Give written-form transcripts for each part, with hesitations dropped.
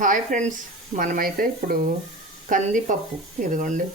Hi friends, మనమైతే ఇప్పుడు కందిపప్పు ఇదిగోండి,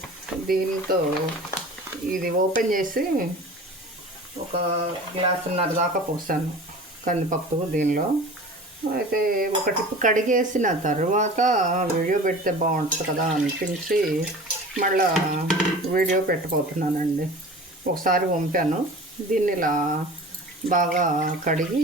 దీంతో ఇది ఓపెన్ చేసి ఒక గ్లాసున్నర దాకా పోసాను కందిపప్పు దీనిలో. అయితే ఒక టిప్పు కడిగేసిన తర్వాత వీడియో పెడితే బాగుంటుంది కదా అనిపించి మళ్ళీ వీడియో పెట్టబోతున్నానండి. ఒకసారి వంపాను దీన్ని, ఇలా బాగా కడిగి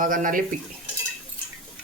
బాగా నలిపి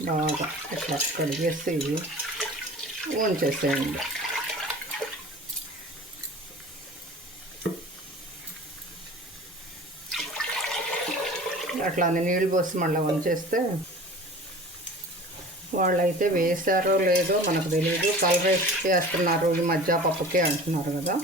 బాగా ఇట్లా కడిగేసి ఉంచేసేయండి. అట్లానే నీళ్ళు పోసి మళ్ళీ ఉంచేస్తే, వాళ్ళైతే వేసారో లేదో మనకు తెలియదు, కలర్ వేస్తున్నారు ఈ మధ్య పప్పుకే అంటున్నారు కదా.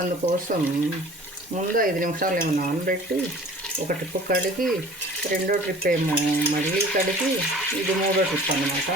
అందుకోసం ముందు 5 నిమిషాలు ఏమో నానబెట్టి ఒక ట్రిప్ కడిగి, రెండో ట్రిప్ ఏమో మళ్ళీ కడిగి, ఇది మూడో ట్రిప్ అన్నమాట.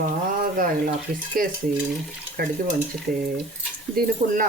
బాగా ఇలా పిసికేసి కడిగి వంచితే దీనికి ఉన్న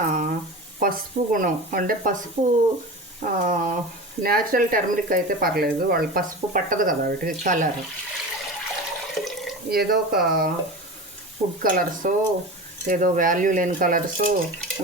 పసుపు గుణం, అంటే పసుపు న్యాచురల్ టర్మరిక్ అయితే పర్లేదు, వాళ్ళు పసుపు పట్టదు కదా వీటికి కలర్, ఏదో ఒక ఫుడ్ కలర్సో ఏదో వాల్యూ లేని కలర్స్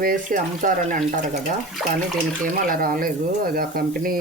వేసి అమ్ముతారని అంటారు కదా. కానీ దీనికి ఏమో అలా రాలేదు, అది ఆ కంపెనీ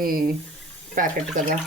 ప్యాకెట్ కదా,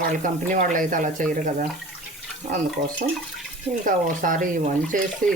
వాళ్ళ కంపెనీ వాళ్ళు అయితే అలా చేయరు కదా. అందుకోసం ఇంకా ఓసారి వంచేసి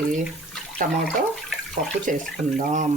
టమాటో పప్పు చేసుకుందాం.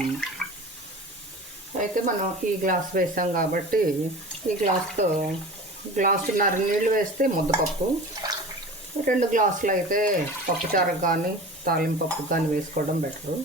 అయితే మనం ఈ గ్లాస్ వేసాం కాబట్టి ఈ గ్లాస్తో గ్లాసున్నర నీళ్ళు వేస్తే ముద్దపప్పు, 2 గ్లాసులు అయితే పప్పుచారుకు కానీ తాలింపప్పు కానీ వేసుకోవడం బెటరు.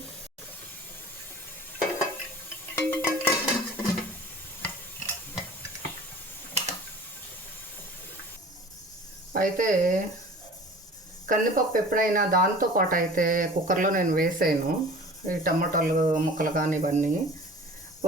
అయితే కందిపప్పు ఎప్పుడైనా దాంతో పాటు అయితే కుక్కర్లో నేను వేసాను ఈ టమాటాలు ముక్కలు కానీ ఇవన్నీ.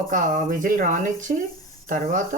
ఒక విజిల్ రానిచ్చి తర్వాత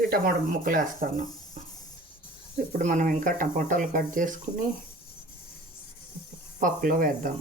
ఈ టమాటా ముక్కలు వేస్తాను. ఇప్పుడు మనం ఇంకా టమాటాలు కట్ చేసుకుని పప్పులో వేద్దాం.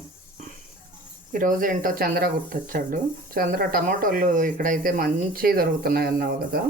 ఈరోజు ఏంటో చంద్ర గుర్తొచ్చాడు. చంద్ర, టమాటోలు ఇక్కడైతే మంచి దొరుకుతున్నాయి అన్నావు కదా,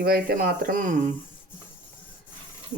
ఇవైతే మాత్రం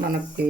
మనకి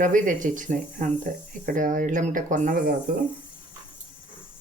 రవి తెచ్చి ఇచ్చినాయి అంతే, ఇక్కడ ఇళ్ళంటే కొన్నవి కాదు.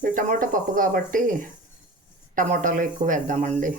ఈ టమాటో పప్పు కాబట్టి టమాటాలు ఎక్కువ వేద్దామండి.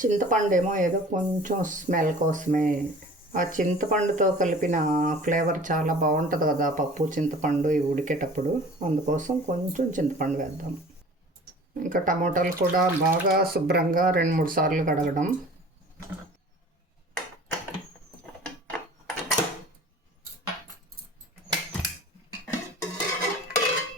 చింతపండు ఏమో ఏదో కొంచెం స్మెల్ కోసమే, ఆ చింతపండుతో కలిపిన ఫ్లేవర్ చాలా బాగుంటుంది కదా పప్పు చింతపండు ఇవి ఉడికేటప్పుడు, అందుకోసం కొంచెం చింతపండు వేద్దాం. ఇంకా టమాటాలు కూడా బాగా శుభ్రంగా 2-3 సార్లు కడగడం.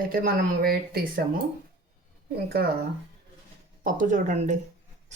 అయితే మనం వెయిట్ తీసాము. ఇంకా పప్పు చూడండి,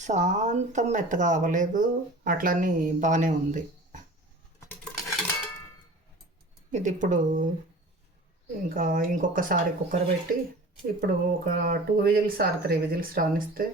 శాంతం మెత్తగా అవ్వలేదు, అట్లని బాగానే ఉంది. ఇది ఇప్పుడు ఇంకొకసారి కుక్కర్ పెట్టి ఇప్పుడు ఒక 2 విజిల్స్ ఆర్ 3 విజిల్స్ రానిస్తే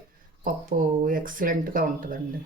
పప్పు ఎక్సలెంట్గా ఉంటుందండి.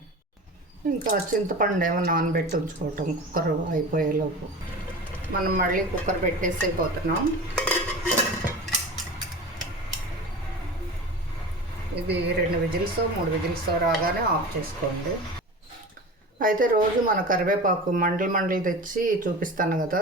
ఇంకా చింతపండు ఏమో నానబెట్టి ఉంచుకోవటం కుక్కర్ అయిపోయేలోపు. మనం మళ్ళీ కుక్కర్ పెట్టేసి అయిపోతున్నాం. ఇది 2 విజిల్స్ 3 విజిల్స్ రాగానే ఆఫ్ చేసుకోండి. అయితే రోజు మన కరివేపాకు మండలు తెచ్చి చూపిస్తాను కదా,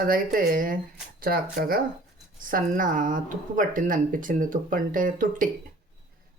అదైతే చక్కగా సన్న తుప్పు పట్టింది అనిపించింది. తుప్పు అంటే తుట్టి,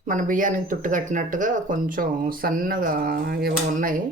మన బియ్యానికి తుట్టు కట్టినట్టుగా కొంచెం సన్నగా ఏవో ఉన్నాయి.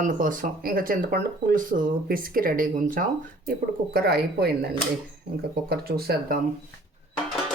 అందుకోసం ఇంకా చింతపండు పులుసు పిసికి రెడీగా ఉంచాం. ఇప్పుడు కుక్కర్ అయిపోయిందండి, ఇంకా కుక్కర్ చూసేద్దాం.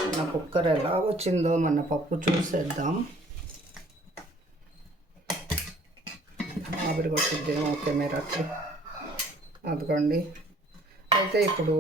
మన కుక్కర్ ఎలా వచ్చిందో మన పప్పు చూసేద్దాం. ఆవిరి కొట్టిద్దేమో కెమెరాకి, అదిగోండి. అయితే ఇప్పుడు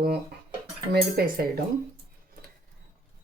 మెదిపేసేయడం,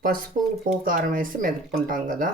పసుపు ఉప్పు కారం వేసి మెదుపుకుంటాం కదా,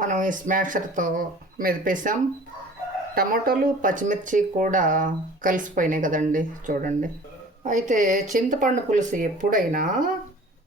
మనం ఈ స్మాషర్తో మెదిపేసాం. టమాటోలు పచ్చిమిర్చి కూడా కలిసిపోయినాయి కదండి చూడండి. అయితే చింతపండు పులుసు ఎప్పుడైనా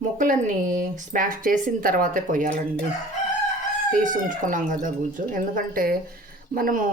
ముక్కలన్నీ స్మాష్ చేసిన తర్వాతే పోయాలండి, తీసి ఉంచుకున్నాం కదా గుజ్జు. ఎందుకంటే మనము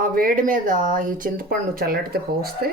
ఆ వేడి మీద ఈ చింతపండు చల్లటితే పోస్తే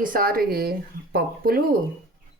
ఈసారి పప్పులు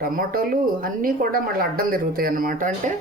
టమాటోలు అన్నీ కూడా మళ్ళీ అడ్డం తిరుగుతాయి అన్నమాట. అంటే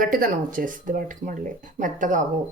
గట్టిదనం వచ్చేస్తుంది వాటికి, మళ్ళీ మెత్తగా అవ్వవు.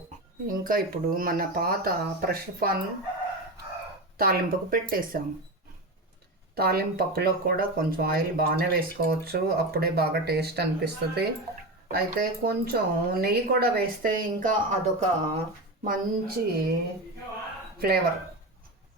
ఇంకా ఇప్పుడు మన పాత ప్రెషర్ పాన్ తాలింపుకు పెట్టేసాము. తాలింపు పప్పులో కూడా కొంచెం ఆయిల్ బాగానే వేసుకోవచ్చు, అప్పుడే బాగా టేస్ట్ అనిపిస్తుంది. అయితే కొంచెం నెయ్యి కూడా వేస్తే ఇంకా అదొక మంచి ఫ్లేవర్.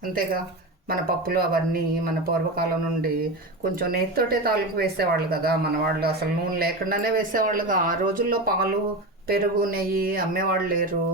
అంతేగా, మన పప్పులు అవన్నీ మన పూర్వకాలం నుండి కొంచెం నెయ్యితోటే తాలింపు వేసేవాళ్ళు కదా మన వాళ్ళు. అసలు నూనె లేకుండానే వేసేవాళ్ళుగా. ఆ రోజుల్లో పాలు, పెరుగు, నెయ్యి అమ్మేవాళ్ళు లేరు,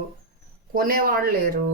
కొనేవాళ్ళు లేరు.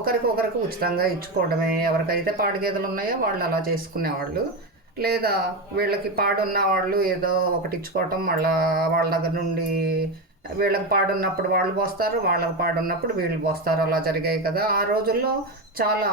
ఒకరికి ఉచితంగా ఇచ్చుకోవడమే. ఎవరికైతే పాడి గేదెలు ఉన్నాయో వాళ్ళు అలా చేసుకునేవాళ్ళు. లేదా వీళ్ళకి పాడున్న వాళ్ళు ఏదో ఒకటి ఇచ్చుకోవటం, మళ్ళీ వాళ్ళ దగ్గర నుండి వీళ్ళకి పాడున్నప్పుడు వాళ్ళు పోస్తారు, వాళ్ళకి పాడున్నప్పుడు వీళ్ళు పోస్తారు. అలా జరిగాయి కదా ఆ రోజుల్లో. చాలా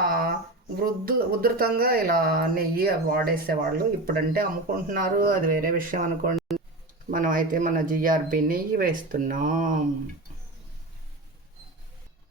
ఉధృతంగా ఇలా నెయ్యి వాడేసేవాళ్ళు. ఇప్పుడంటే అమ్ముకుంటున్నారు, అది వేరే విషయం అనుకోండి. మనం అయితే మన జిఆర్బి నెయ్యి వేస్తున్నాం.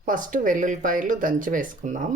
ఫస్ట్ వెల్లుల్లిపాయలు దంచి వేసుకుందాం.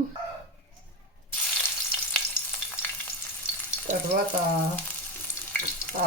తర్వాత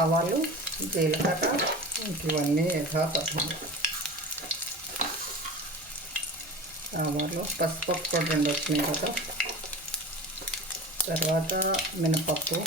ఆవాలు, జీలకర్ర, ఇవన్నీ వేసేద్దాం. ఆవాలు, పసుపు కూడా 2 వచ్చినాయి కదా. తర్వాత మినపప్పు,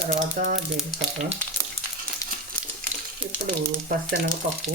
తర్వాత జీలకర్ర, ఇప్పుడు పచ్చెనగపప్పు,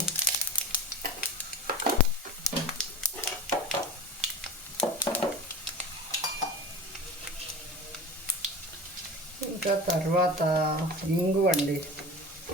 ఇంకా తర్వాత ఇంగువ అండి.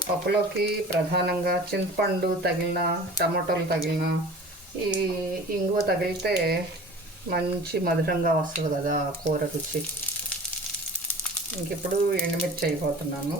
పప్పులోకి ప్రధానంగా చింతపండు తగిలిన, టమాటోలు తగిలిన, ఈ ఇంగువ తగిలితే మంచి మధురంగా వస్తుంది కదా కూర రుచి. ఇంక ఇప్పుడు ఎండుమిర్చి అయిపోతున్నాను.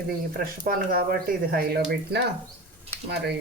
ఇది ఫ్రెష్ పాన్ కాబట్టి ఇది హైలో పెట్టినా మరి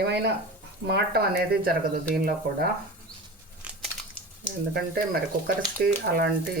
ఏమైనా మాటం అనేది జరగదు దీనిలో కూడా. ఎందుకంటే మరి కుక్కర్స్కి అలాంటి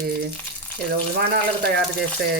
ఏదో విమానాలకు తయారు చేసే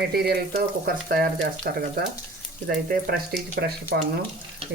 మెటీరియల్తో కుక్కర్స్ తయారు చేస్తారు కదా. ఇదైతే ప్రెస్టీజ్ ప్రెషర్ పాను.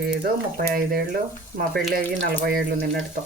ఏదో 35 ఏళ్ళు, మా పెళ్ళి అయ్యి 40 ఏళ్ళు నిన్నటితో.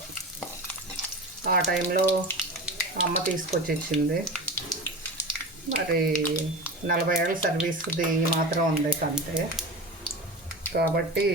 ఆ టైంలో అమ్మ తీసుకొచ్చి ఇచ్చింది. మరి 40 ఏళ్ళ సర్వీస్ది మాత్రం ఉంది అంతే. కాబట్టి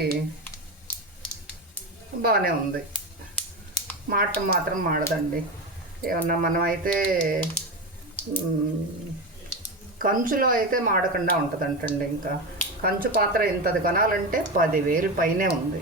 బాగానే ఉంది. మాట మాత్రం మాడదండి. ఏమన్నా మనం అయితే కంచులో అయితే మాడకుండా ఉంటుందంటండి. ఇంకా కంచు పాత్ర ఇంతది కొనాలంటే 10,000 పైనే ఉంది.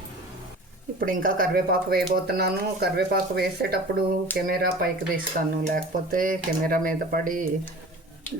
ఇప్పుడు ఇంకా కరివేపాకు వేయబోతున్నాను. కరివేపాకు వేసేటప్పుడు కెమెరా పైకి తీస్తాను, లేకపోతే కెమెరా మీద పడి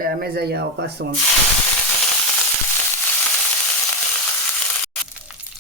డ్యామేజ్ అయ్యే అవకాశం ఉంది.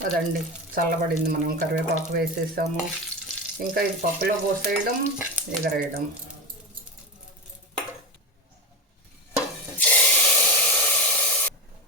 అదండి, చల్లబడింది. మనం కరివేపాకు వేసేసాము. ఇంకా ఇది పప్పులో పోసేయడం, ఎగరేయడం.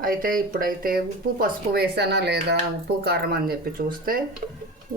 అయితే ఇప్పుడైతే ఉప్పు పసుపు వేసానా లేదా, ఉప్పు కారం అని చెప్పి చూస్తే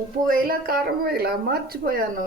ఉప్పు వేయలా, కారం వేయలా, మర్చిపోయాను.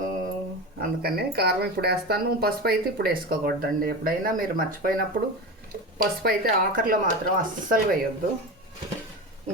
అందుకనే కారం ఇప్పుడు వేస్తాను. పసుపు అయితే ఇప్పుడు వేసుకోకూడదండి. ఎప్పుడైనా మీరు మర్చిపోయినప్పుడు పసుపు అయితే ఆఖరిలో మాత్రం అస్సలు వేయొద్దు.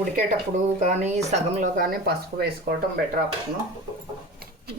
ఉడికేటప్పుడు కానీ సగంలో కానీ పసుపు వేసుకోవటం బెటర్ ఆప్షను.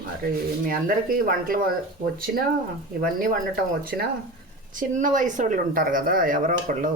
మరి మీ అందరికీ వంటలు వచ్చినా, ఇవన్నీ వండటం వచ్చినా, చిన్న వయసు వాళ్ళు ఉంటారు కదా ఎవరో ఒకళ్ళు,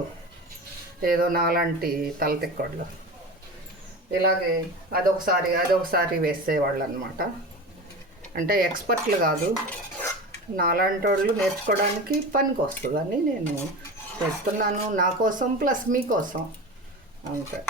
ఏదో నాలాంటి తలతిక్కోళ్ళు, ఇలాగే అదొకసారి వేసేవాళ్ళు అనమాట. అంటే ఎక్స్పర్ట్లు కాదు, నాలాంటి వాళ్ళు నేర్చుకోవడానికి పనికి వస్తుందని నేను చేస్తున్నాను. నా కోసం ప్లస్ మీకోసం అంతే.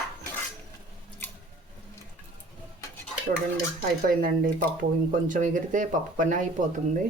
చూడండి, అయిపోయిందండి పప్పు. ఇంకొంచెం ఎగిరితే పప్పు పని అయిపోతుంది.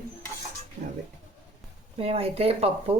అది మేమైతే పప్పు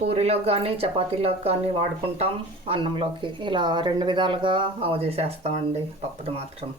పూరీలోకి కానీ చపాతీలోకి కానీ వాడుకుంటాం, అన్నంలోకి. ఇలా 2 విధాలుగా చేసేస్తామండి పప్పుది మాత్రం.